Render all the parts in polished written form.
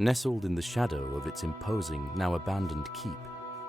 Nestled in the shadow of its imposing, now abandoned keep,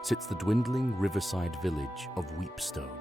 sits the dwindling riverside village of Weepstone.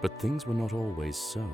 But things were not always so.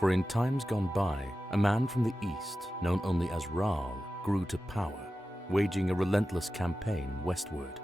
For in times gone by, a man from the east, known only as Raal, grew to power, waging a relentless campaign westward.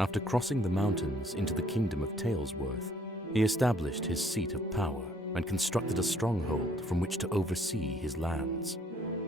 After crossing the mountains into the kingdom of Talesworth, he established his seat of power and constructed a stronghold from which to oversee his lands.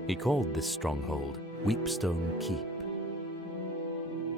He called this stronghold Weepstone Keep.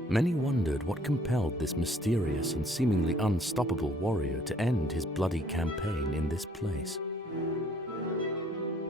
Many wondered what compelled this mysterious and seemingly unstoppable warrior to end his bloody campaign in this place.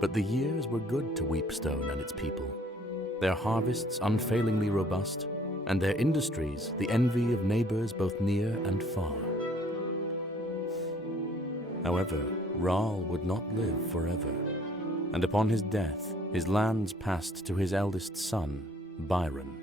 But the years were good to Weepstone and its people, their harvests unfailingly robust, and their industries the envy of neighbors both near and far. However, Raal would not live forever, and upon his death, his lands passed to his eldest son, Byron,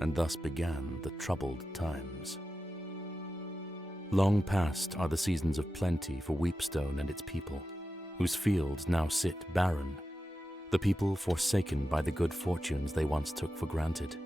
and thus began the troubled times. Long past are the seasons of plenty for Weepstone and its people, whose fields now sit barren, the people forsaken by the good fortunes they once took for granted.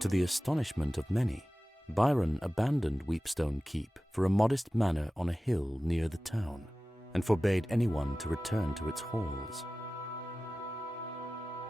To the astonishment of many, Byron abandoned Weepstone Keep for a modest manor on a hill near the town, and forbade anyone to return to its halls.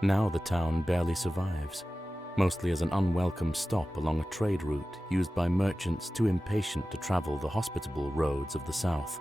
Now the town barely survives, mostly as an unwelcome stop along a trade route used by merchants too impatient to travel the hospitable roads of the south.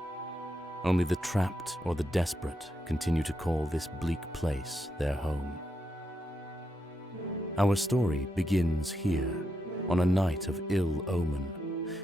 Only the trapped or the desperate continue to call this bleak place their home. Our story begins here, on a night of ill omen,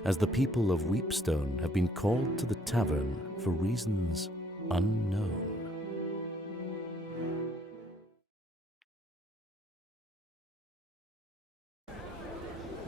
as the people of Weepstone have been called to the tavern for reasons unknown.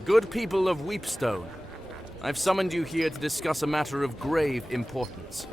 Good people of Weepstone, I've summoned you here to discuss a matter of grave importance.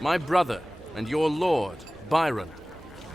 My brother and your lord, Byron,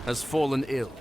has fallen ill.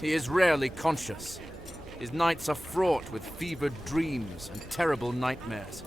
He is rarely conscious. His nights are fraught with fevered dreams and terrible nightmares.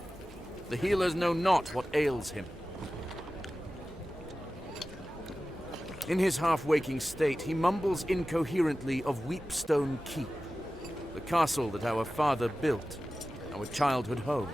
The healers know not what ails him. In his half-waking state, he mumbles incoherently of Weepstone Keep, the castle that our father built, our childhood home.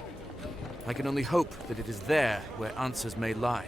I can only hope that it is there where answers may lie.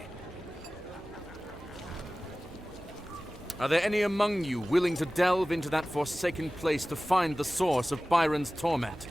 Are there any among you willing to delve into that forsaken place to find the source of Byron's torment?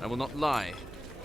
I will not lie.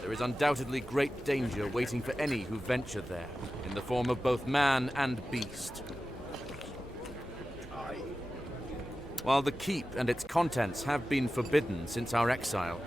There is undoubtedly great danger waiting for any who venture there, in the form of both man and beast. While the keep and its contents have been forbidden since our exile,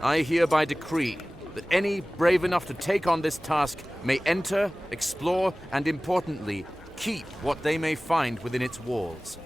I hereby decree that any brave enough to take on this task may enter, explore, and importantly, keep what they may find within its walls.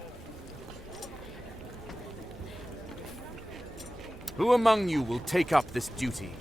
Who among you will take up this duty?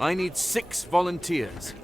I need 6 volunteers.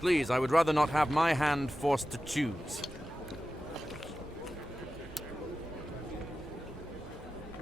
Please, I would rather not have my hand forced to choose.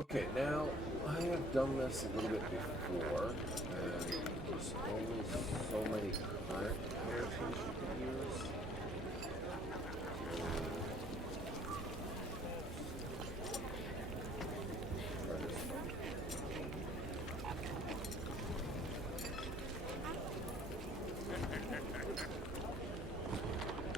Okay, now, I have done this a little bit before, and there's only so many current characters you can use.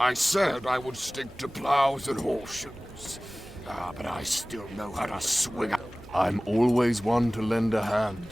I said I would stick to plows and horseshoes. But I still know how to swing. I'm always one to lend a hand,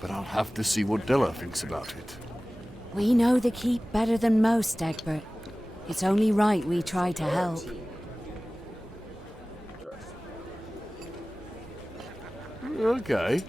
but I'll have to see what Della thinks about it. We know the keep better than most, Egbert. It's only right we try to help. Okay.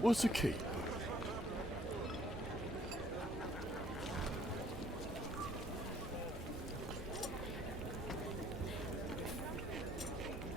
What's a keep?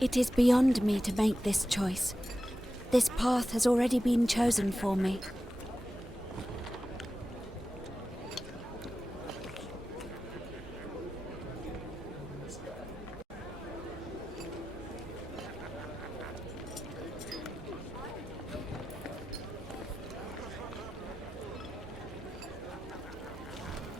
It is beyond me to make this choice. This path has already been chosen for me.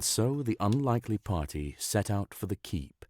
And so the unlikely party set out for the keep,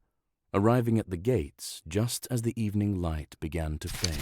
arriving at the gates just as the evening light began to fade.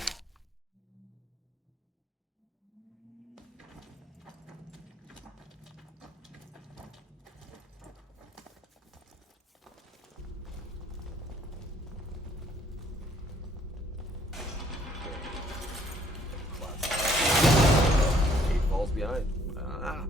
Eight falls behind. Ah.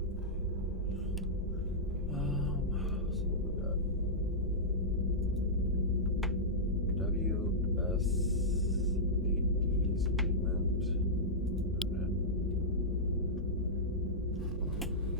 So what we got? WS8D's agreement.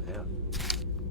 Yeah.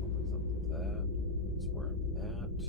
Opens up that. That's where I'm at.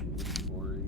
Inventory.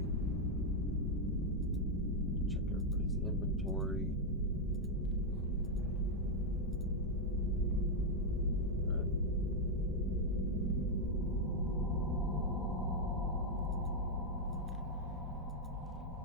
Check everybody's inventory. Alright.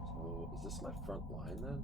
So, is this my front line then?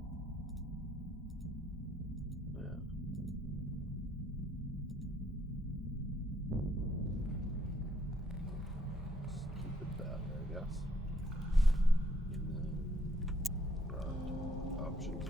Yeah. Just keep it that way, I guess. And then options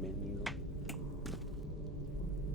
menu.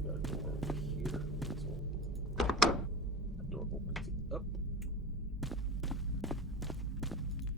Got a door over here. So that door opens it up.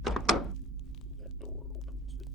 That door opens it.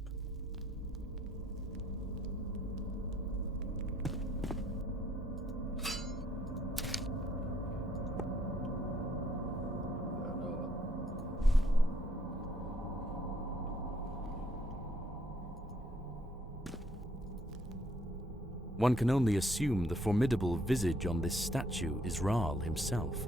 One can only assume the formidable visage on this statue is Raal himself.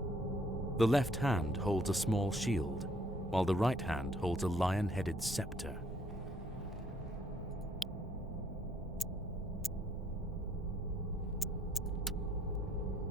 The left hand holds a small shield, while the right hand holds a lion-headed scepter.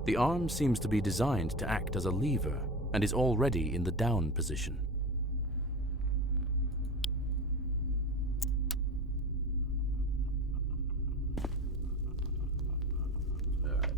The arm seems to be designed to act as a lever and is already in the down position. Alright.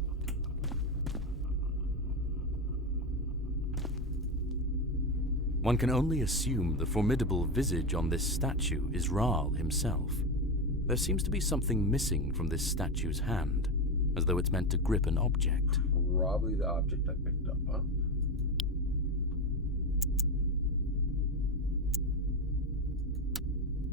One can only assume the formidable visage on this statue is Raal himself. There seems to be something missing from this statue's hand, as though it's meant to grip an object. Probably the object I picked up, huh?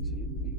Is he a thief?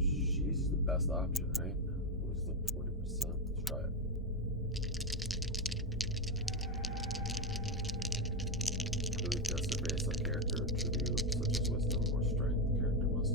She's the best option, right? Wisdom 40%. Let's try it. Belief tests are based on character attributes such as wisdom or strength. The character must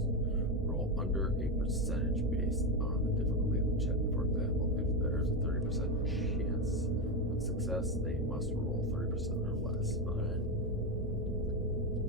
roll under a percentage based on the difficulty of the check. For example, if there's a 30% chance of success, they must roll 30% or less. Alright.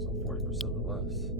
So 40% or less.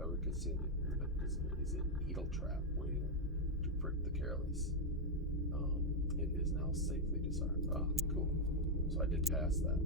I would consider is a needle trap waiting to prick the careless. It is now safely disarmed. Ah, cool. So I did pass that.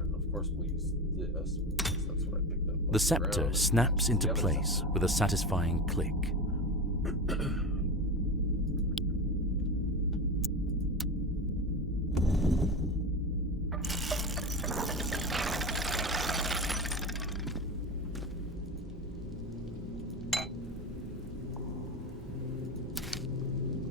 And of course we'll use this because that's what I picked up. off The scepter ground. snaps into The other place scepter. with a satisfying click.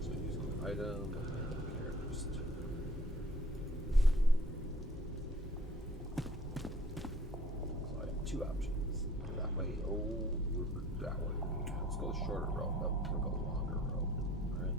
So use an item, characters. So I have two options. That way or that way. Let's go the shorter route. No, we'll go the longer route. Alright.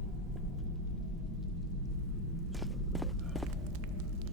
Shorter route.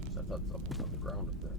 Jeez, I thought ground up there.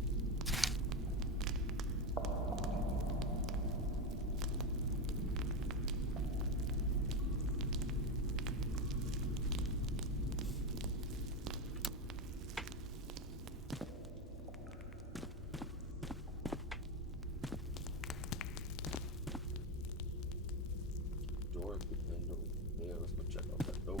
Door, big window. Yeah, let's go check out that door.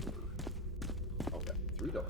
Okay, 3 doors.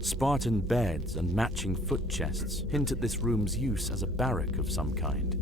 Spartan beds and matching foot chests hint at this room's use as a barrack of some kind.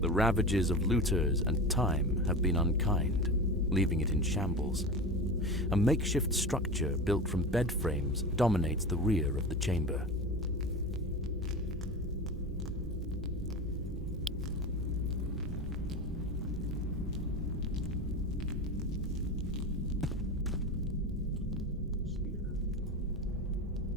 The ravages of looters and time have been unkind, leaving it in shambles. A makeshift structure built from bed frames dominates the rear of the chamber.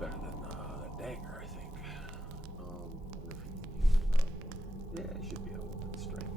Better than that dagger, I think. Yeah, it should be able to strength.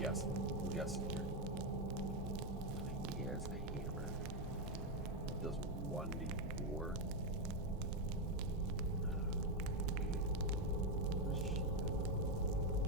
Yes, I'm guessing here. He has a hammer. It does 1d4.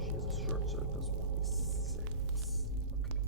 She has a short sword, it does 1d6. Okay.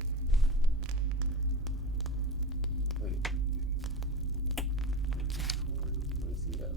Wait. What is he at?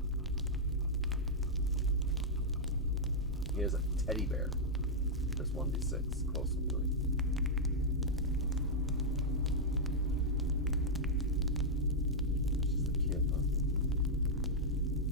He has a teddy bear. There's 1d6 close to doing. She's a kid, huh?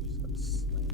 She's got a sling.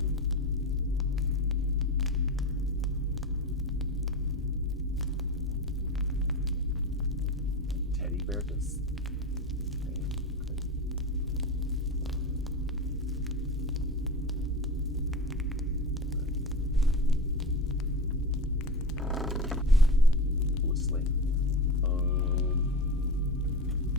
Teddy bear does.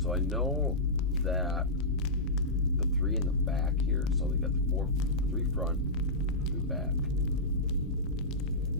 So I know that the 3 in the back here, so they got the 3 front, 3 back.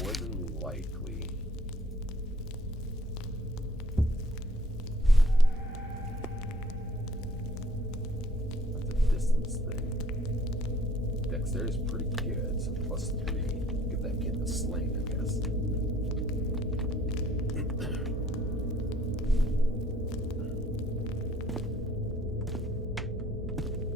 More than likely, that's a distance thing. Dexterity is pretty good, so +3. Give that kid the sling, I guess.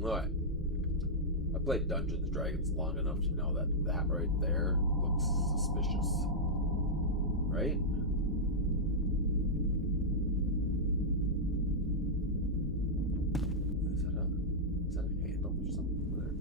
Alright. I played Dungeons and Dragons long enough to know that that right there looks suspicious. Right? Is that a handle or something there?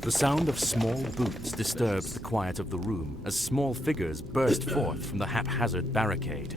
The sound of small boots disturbs the quiet of the room as small figures burst forth from the haphazard barricade.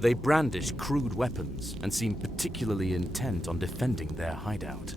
They brandish crude weapons and seem particularly intent on defending their hideout.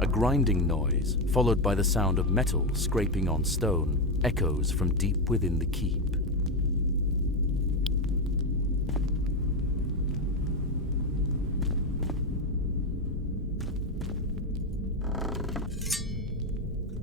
A grinding noise, followed by the sound of metal scraping on stone, echoes from deep within the keep.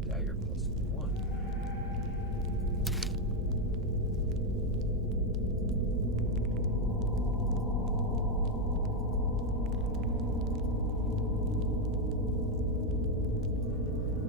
Dagger +1.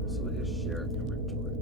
So they just share inventory.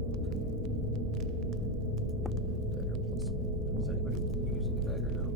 Dagger +1. Is anybody using the dagger now?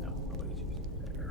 No, nobody's using the dagger.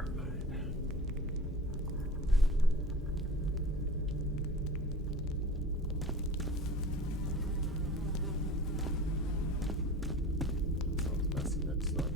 Sounds messy next time.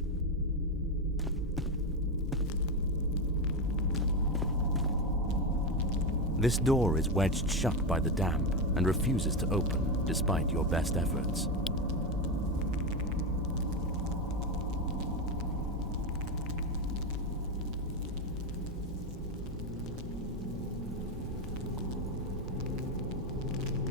This door is wedged shut by the damp and refuses to open, despite your best efforts.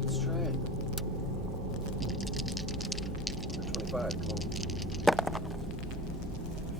Let's try it. 25, come on.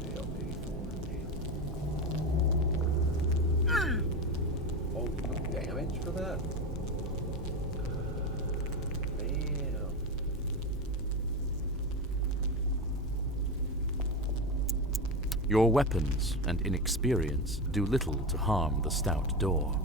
Failed 84. Oh, you took damage for that? Damn. Your weapons and inexperience do little to harm the stout door.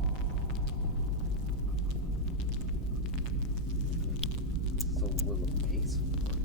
So will the mace work?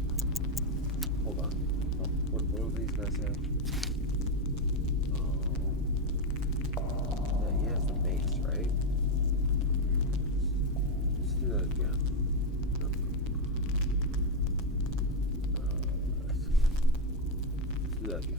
Hold on. Oh, what do these guys have? Yeah, he has the mace, right? Let's do that again. Let's do that again.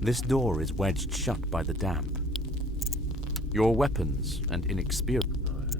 This door is wedged shut by the damp. Your weapons and inexperience. Alright.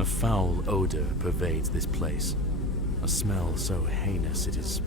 A foul odor pervades this place. A smell so heinous it is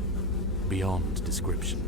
beyond description.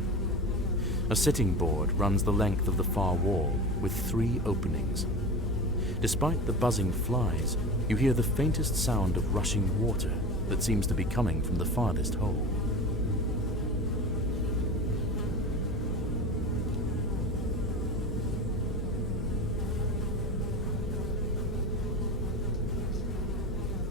A sitting board runs the length of the far wall with 3 openings. Despite the buzzing flies, you hear the faintest sound of rushing water that seems to be coming from the farthest hole.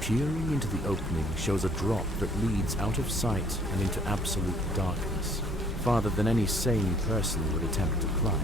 Peering into the opening shows a drop that leads out of sight and into absolute darkness, farther than any sane person would attempt to climb,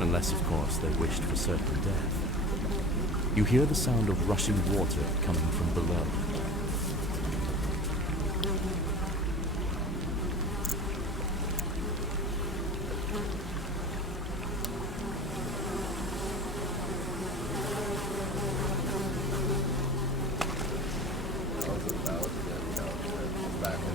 unless, of course, they wished for certain death. You hear the sound of rushing water coming from below.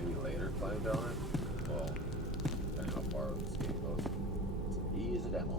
Maybe later climb down it? Well, depending how far the escape goes. It's easy as a demo.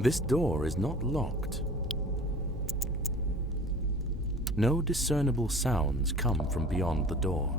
This door is not locked. No discernible sounds come from beyond the door.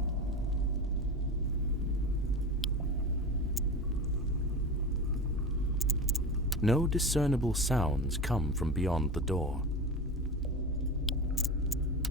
No discernible sounds come from beyond the door.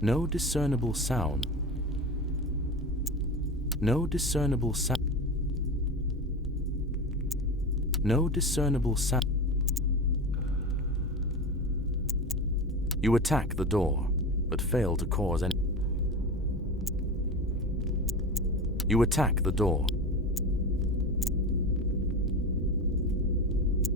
No discernible sound. No discernible sound. No discernible sound. You attack the door, but fail to cause any. You attack the door.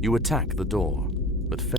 You attack the door, but fail.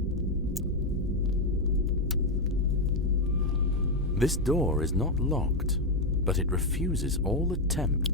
This door is not locked, but it refuses all attempt.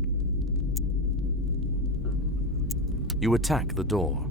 You attack the door.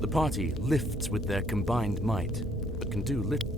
The party lifts with their combined might, but can do little.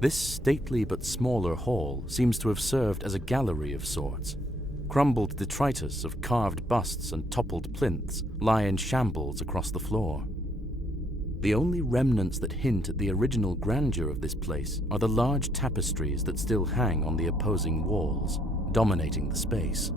This stately but smaller hall seems to have served as a gallery of sorts. Crumbled detritus of carved busts and toppled plinths lie in shambles across the floor. The only remnants that hint at the original grandeur of this place are the large tapestries that still hang on the opposing walls, dominating the space.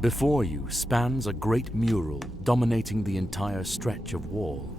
Before you spans a great mural dominating the entire stretch of wall.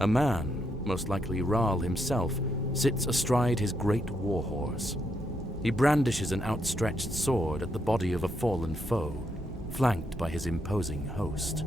A man, most likely Rahl himself, sits astride his great warhorse. He brandishes an outstretched sword at the body of a fallen foe, flanked by his imposing host.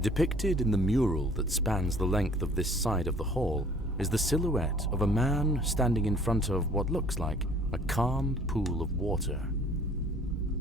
Depicted in the mural that spans the length of this side of the hall is the silhouette of a man standing in front of what looks like a calm pool of water.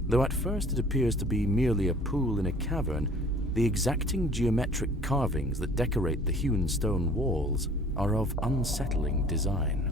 Though at first it appears to be merely a pool in a cavern, the exacting geometric carvings that decorate the hewn stone walls are of unsettling design.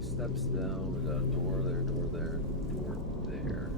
Steps down, we got a door there, door there, door there.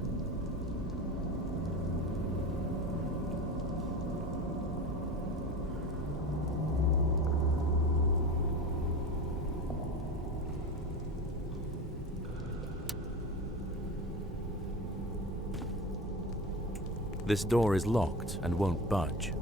This door is locked and won't budge.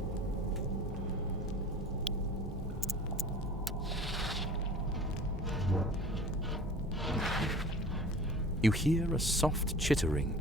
You hear a soft chittering,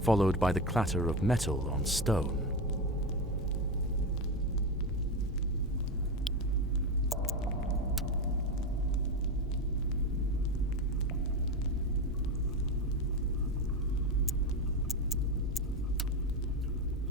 followed by the clatter of metal on stone.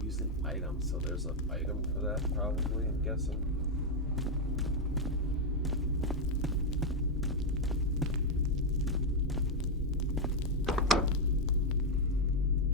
Use an item, so there's an item for that probably, I'm guessing.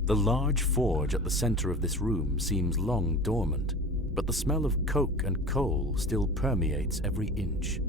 The The large forge at the center of this room seems long dormant, but the smell of coke and coal still permeates every inch.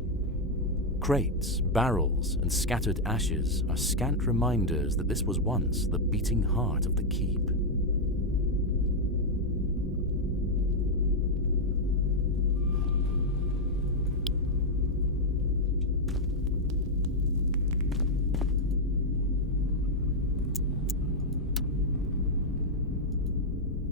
Crates, barrels, and scattered ashes are scant reminders that this was once the beating heart of the keep.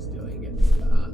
Stealing it back.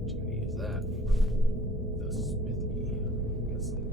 Which key is that? The smithy, I'm guessing.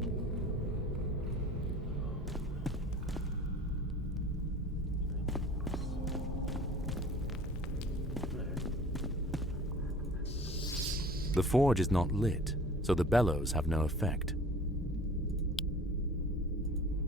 The forge is not lit, so the bellows have no effect.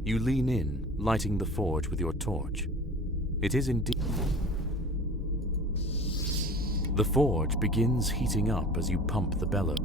You lean in, lighting the forge with your torch. It is indeed. The forge begins heating up as you pump the bellow.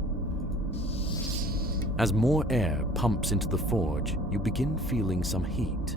As more air pumps into the forge, you begin feeling some heat.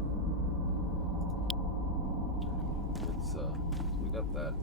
It's we got that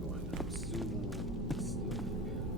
going. I'm assuming it's still again.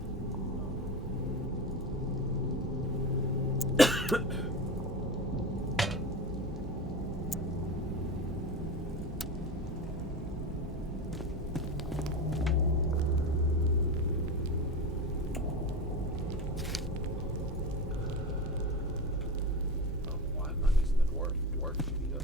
Why am I using the dwarf? Dwarf should be the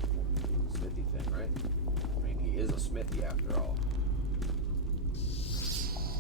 smithy thing, right? I mean, he is a smithy after all.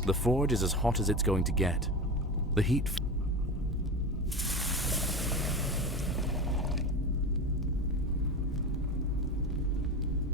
The forge is as hot as it's going to get. The heat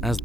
as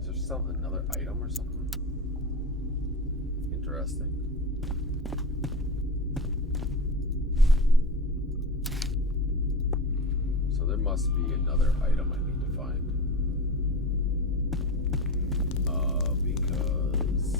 Is there some another item or something? Interesting. So there must be another item I need to find. Because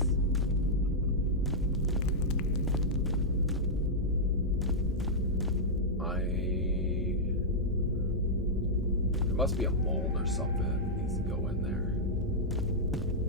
there must be a mold or something that needs to go in there.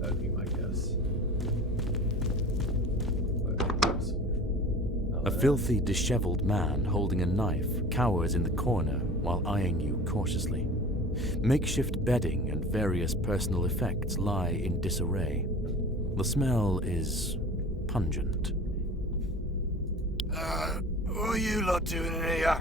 That'd be my guess. a filthy, disheveled man holding a knife cowers in the corner while eyeing you cautiously. Makeshift bedding and various personal effects lie in disarray. The smell is pungent. What are you lot doing in here?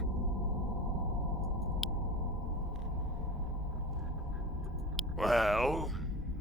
Well,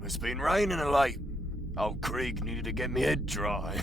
it's been raining of late. Old Krieg needed to get me head dry.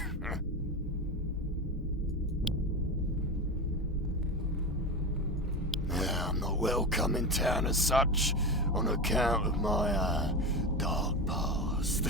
Yeah, I'm not welcome in town as such, on account of my, dark past.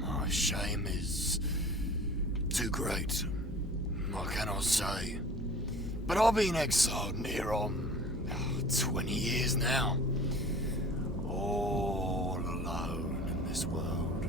My shame is too great. What can I say? But I've been exiled near on 20 years now. All alone in this world.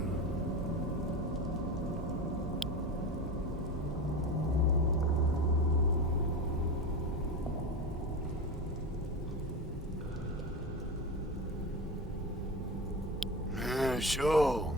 Sure.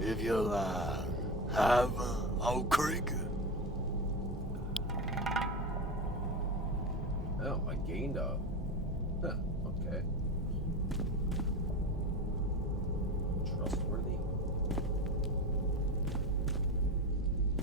If you'll, have Old Krieg. Oh, I gained a... Huh, okay. Trustworthy.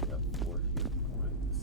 Got 4 hit points.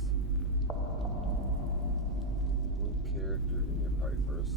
Move character in your party first.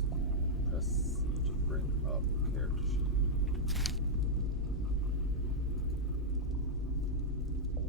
Press C to bring up character sheet.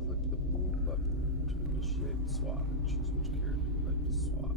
Click the move button to initiate swap. Choose which character you'd like to swap.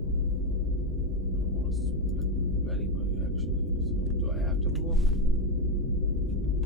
I don't want to swap anybody actually. So do I have to move?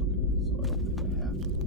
Okay, so I don't think I have to move.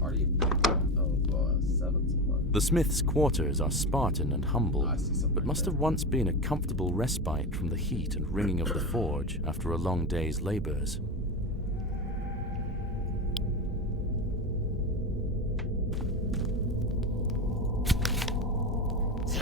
Party of sevens. The smith's quarters are Spartan and humble, I see something but like must that. have once been a comfortable respite from the heat and ringing of the forge after a long day's labours.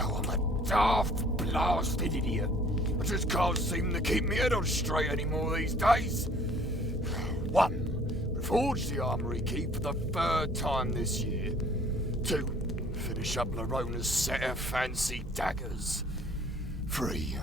Oh, I'm a daft blasted idiot. I just can't seem to keep my head on straight anymore these days. 1. Reforge the armory key for the 3rd time this year. 2. Finish up Larona's set of fancy daggers. 3.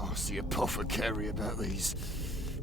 Ask the apothecary about these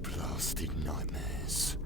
blasted nightmares.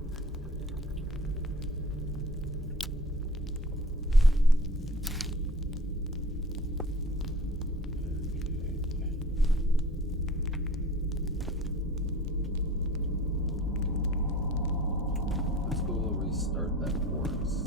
Let's go restart that force.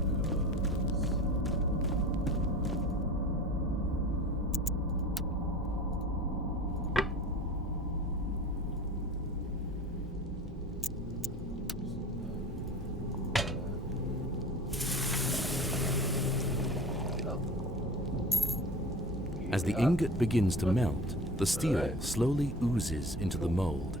As the ingot begins to melt, the steel slowly oozes into the mold.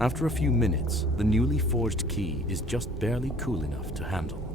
After a few minutes, the newly forged key is just barely cool enough to handle.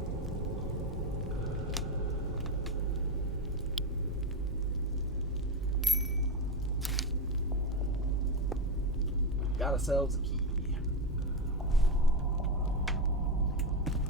Got ourselves a key.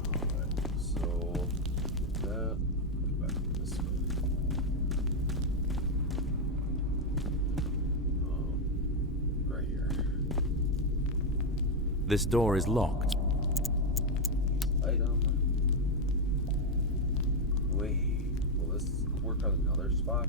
Alright, so that back this way. Right here. This door is locked. Item. Wait, will this work on another spot?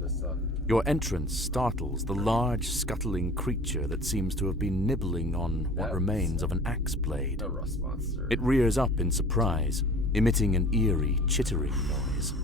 This Your entrance startles the large, scuttling creature that seems to have been nibbling on what That's- remains of an axe blade. a rust monster. It rears up in surprise, emitting an eerie, chittering noise.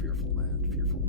Fearful, man, fearful.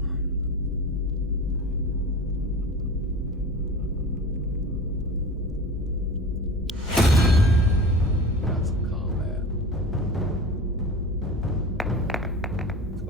Got some combat.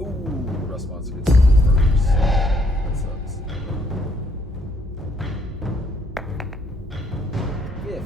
Ooh, rust monster gets hit first. That sucks. 15.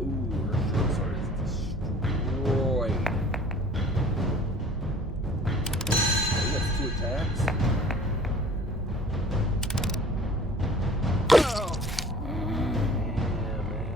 Ooh, her short sword is destroyed. Oh, that's 2 attacks. Yeah, man.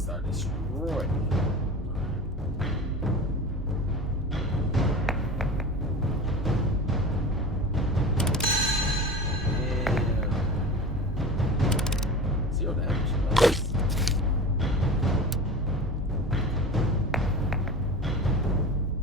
Weepstone destroyed. Zero damage. Nice.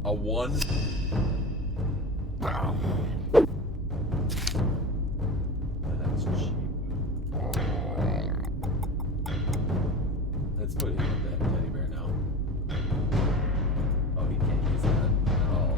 A 1. That's cheap. Let's put him with that teddy bear now. Oh, he can't use that at all.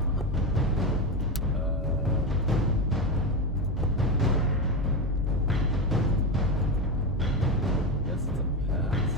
Guess it's a pass.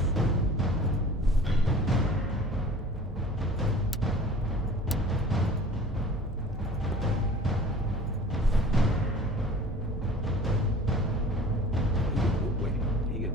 Wait, he can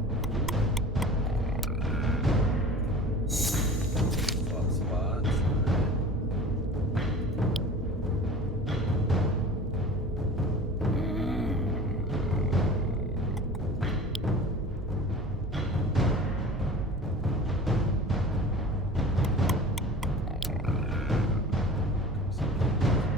swap spots.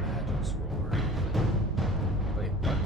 Magic scroll or anything. Wait, what?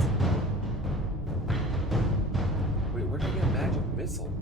Wait, where did I get a magic missile?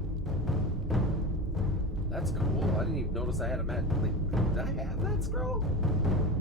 That's cool. I didn't even notice I had a magic. Wait, did I have that scroll?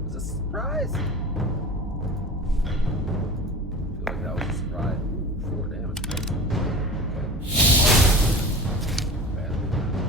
Was this a surprise? I feel like that was a surprise. Ooh, 4 damage. Okay. Badly hurt.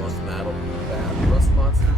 Rust metal, bad rust monster.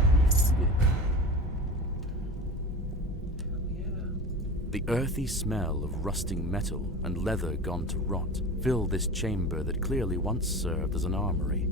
The earthy smell of rusting metal and leather gone to rot fill this chamber that clearly once served as an armory.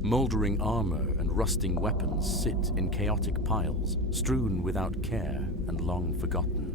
Mouldering armor and rusting weapons sit in chaotic piles, strewn without care and long forgotten.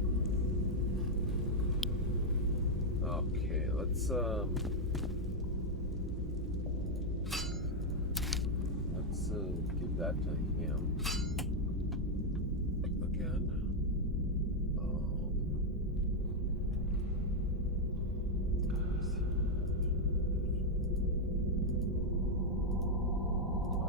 Okay, let's give that to him again.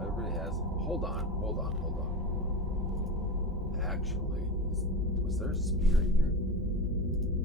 Everybody has. Hold on. Actually, was there a spear in here?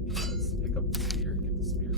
Yeah, let's pick up the spear and get the spear.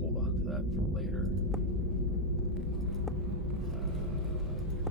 Hold on to that for later.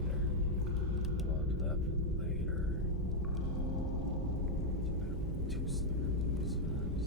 There. Hold on to that for later. Two spear users.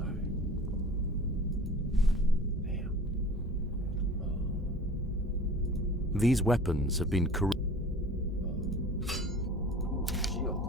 Alright. Damn. These weapons have been corrupted. Shield.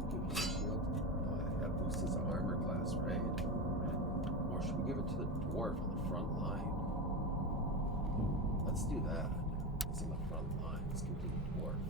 Can we give him a shield? That boosts his armor class, right? Or should we give it to the dwarf on the front line? Let's do that. He's on the front line. Let's give it to the dwarf.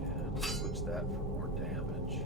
Yeah, let's switch that for more damage.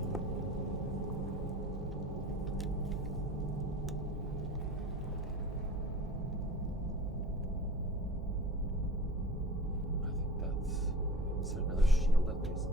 Is there another shield at least?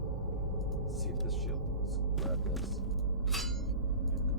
Let's see if this shield. Let's grab this.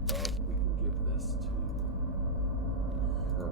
Pick up. We can give this to her.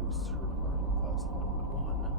Boost her armor class by 1.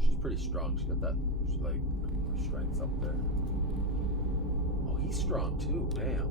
She's pretty strong. She got that. She's like her strength's up there. Oh, he's strong too. Damn.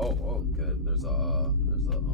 Oh, good. There's a ammo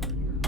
right here.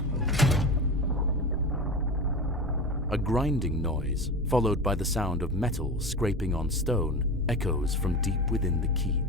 A grinding noise, followed by the sound of metal scraping on stone, echoes from deep within the keep.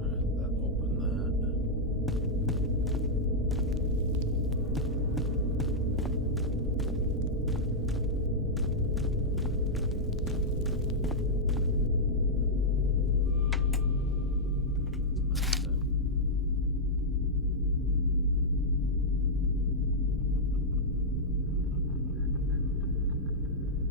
Alright, open that.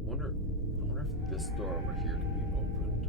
I wonder if this door over here can be opened.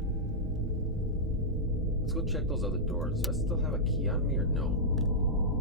Let's go check those other doors. Do I still have a key on me or no?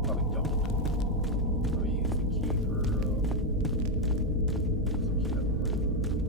Probably don't. Probably use the key for there's a key up there.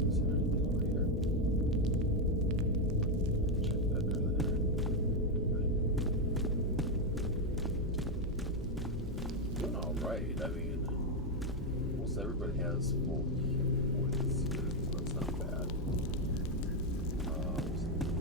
Is there anything over here? Check that over there. Doing alright. I mean, most everybody has full points here, so that's not bad.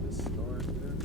This door here?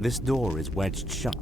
This door is wedged shut.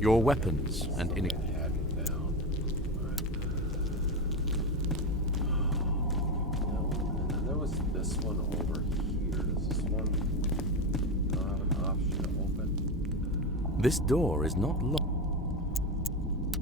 Your weapons and Had it down. Alright. And then there was this one over here. Does this one not have an option to open? This door is not locked.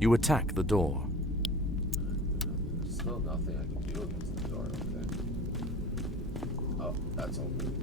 You attack the door. There's still nothing I can do against the door, okay. Oh, that's open.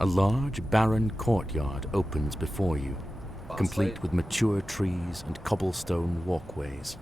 A large, barren courtyard opens before you, complete fight. with mature trees and cobblestone walkways.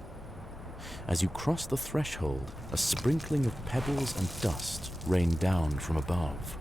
As you cross the threshold, a sprinkling of pebbles and dust rain down from above.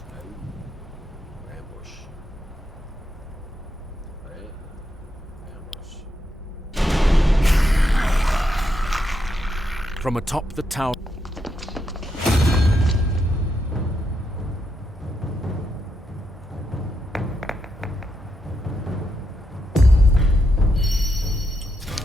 Ambush. Right? Ambush. From atop the tower,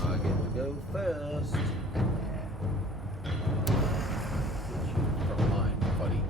I get to go first. From mine, buddy.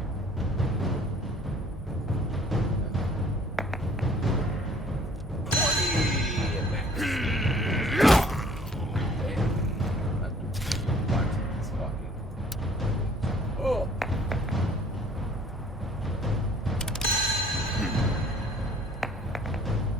Oh!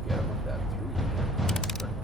Get him with that three.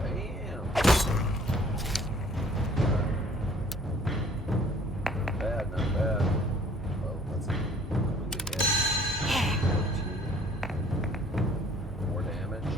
Bam! Not bad, not bad. Well, let's quickly hit. 14. More damage.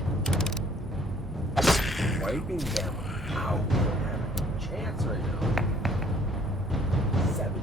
Wiping them out. I don't have a chance right now. 7.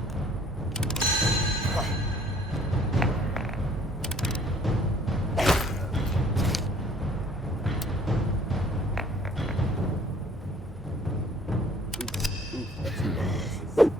That's misses.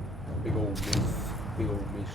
Big old miss. Big old miss.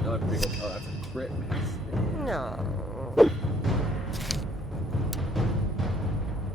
Another big old. Oh, that's a crit miss. No.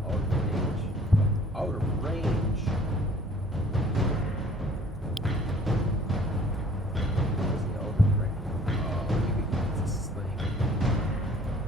Out of range. Out of range. Where's the out of range? Oh, maybe it's a sling.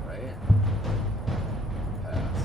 Right? Pass.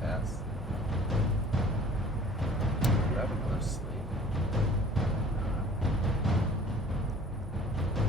Pass. Do you have another sling?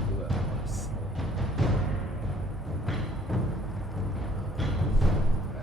Do have another sling.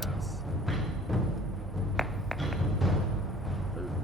Pass. 13.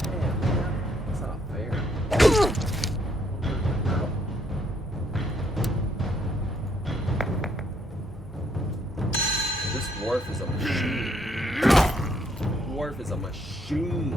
Damn, man. That's not fair. This dwarf is a machine. Dwarf is a machine.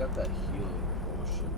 got that healing potion.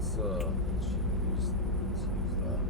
Let's use that.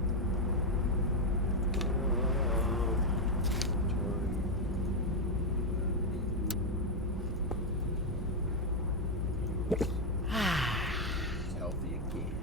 It's healthy again.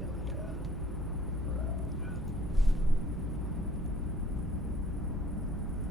Hell yeah. Right.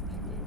Okay.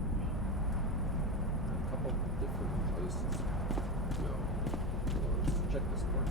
A couple different places to go. Let's check this part.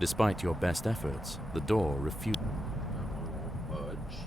Despite your best efforts, the door refused. Budge.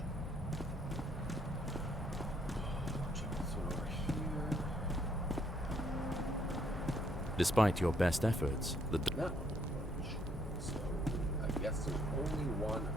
Check this one over here. Despite your best efforts, the That one budge. So I guess there's only one way.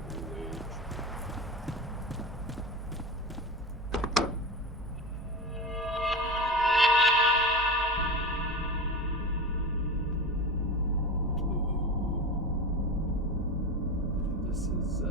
This is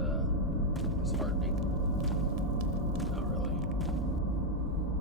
disheartening. Not really.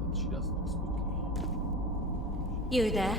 But she does look spooky. You there?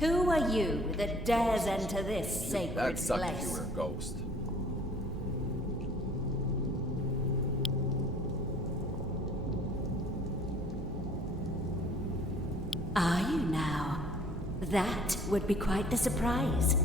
Who are you that dares enter this sacred That sucked if you place? were a ghost. Are you now? That would be quite the surprise.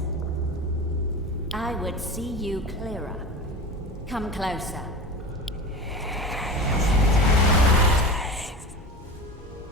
I would see you clearer. Come closer.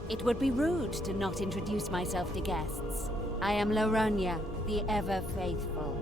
It would be rude to not introduce myself to guests. I am Laronia, the ever-faithful.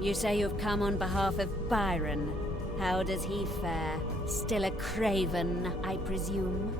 You say you've come on behalf of Byron. How does he fare? Still a craven, I presume?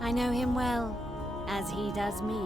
I know him well, as he does me.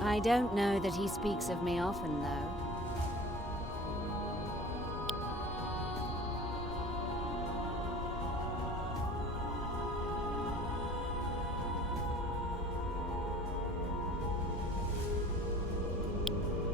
I don't know that he speaks of me often, though.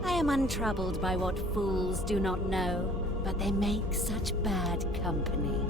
I am untroubled by what fools do not know, but they make such bad company.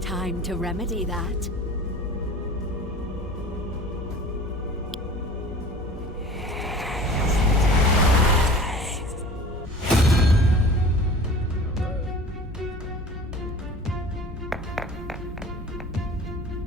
Time to remedy that.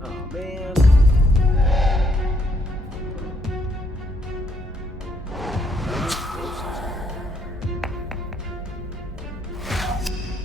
Oh man.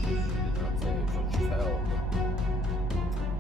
Did not say, but she fell.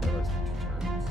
That was 2 turns.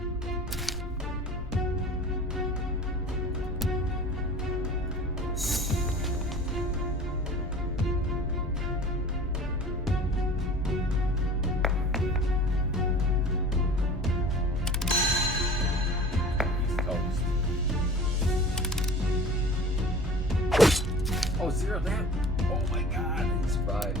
hear that? Oh my god, he survived.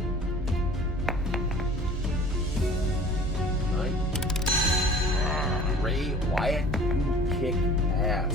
Night. Ray Wyatt, you kick ass.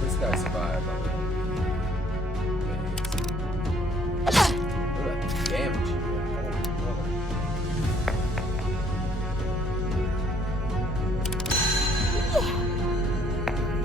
This guy survived already. Look at that damage he did.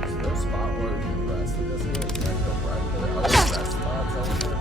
Is there a spot where the rest of this is? Like the rest of the other rest spots over there?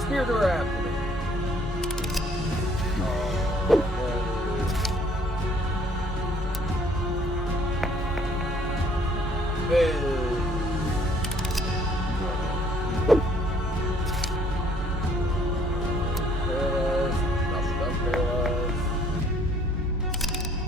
Spear to her after me.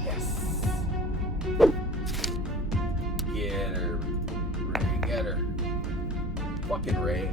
Yes. Get her. Ray, get her. Fucking Ray.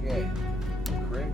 Okay. Craig,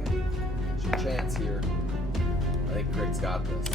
it's your chance here. I think Craig's got this.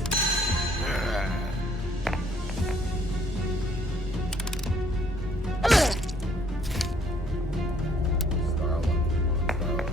Starla. Come on, Starla.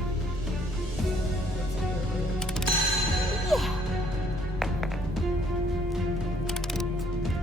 That's it there, right?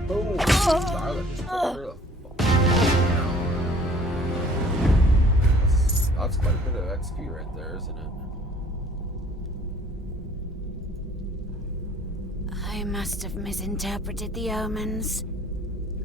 Boom! Starla just put her the fuck down. That's quite a bit of XP right there, isn't it? I must have misinterpreted the omens.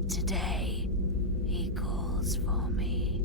Today, he calls for me.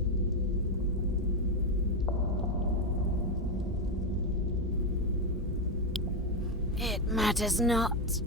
It matters not.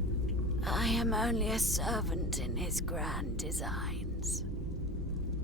I am only a servant in his grand designs.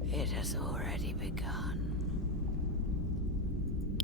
It has already begun.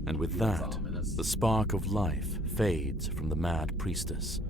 And with that, the spark of life fades from the mad priestess,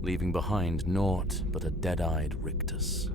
leaving behind naught but a dead-eyed rictus.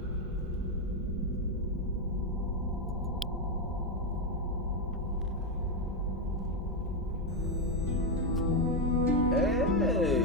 Hey,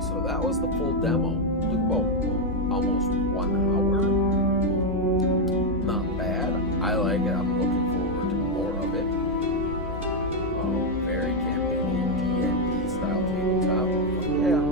so that was the full demo. Took about almost 1 hour. Not bad. I like it. I'm looking forward to more of it. Very campaigny D&D style tabletop. Yeah.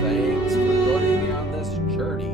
Thanks for joining me on this journey.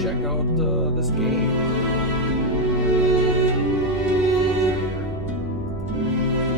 Check out this game.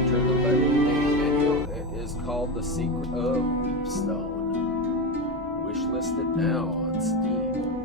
Turn the main menu. It is called The Secret of Weepstone. Wishlist it now on Steam.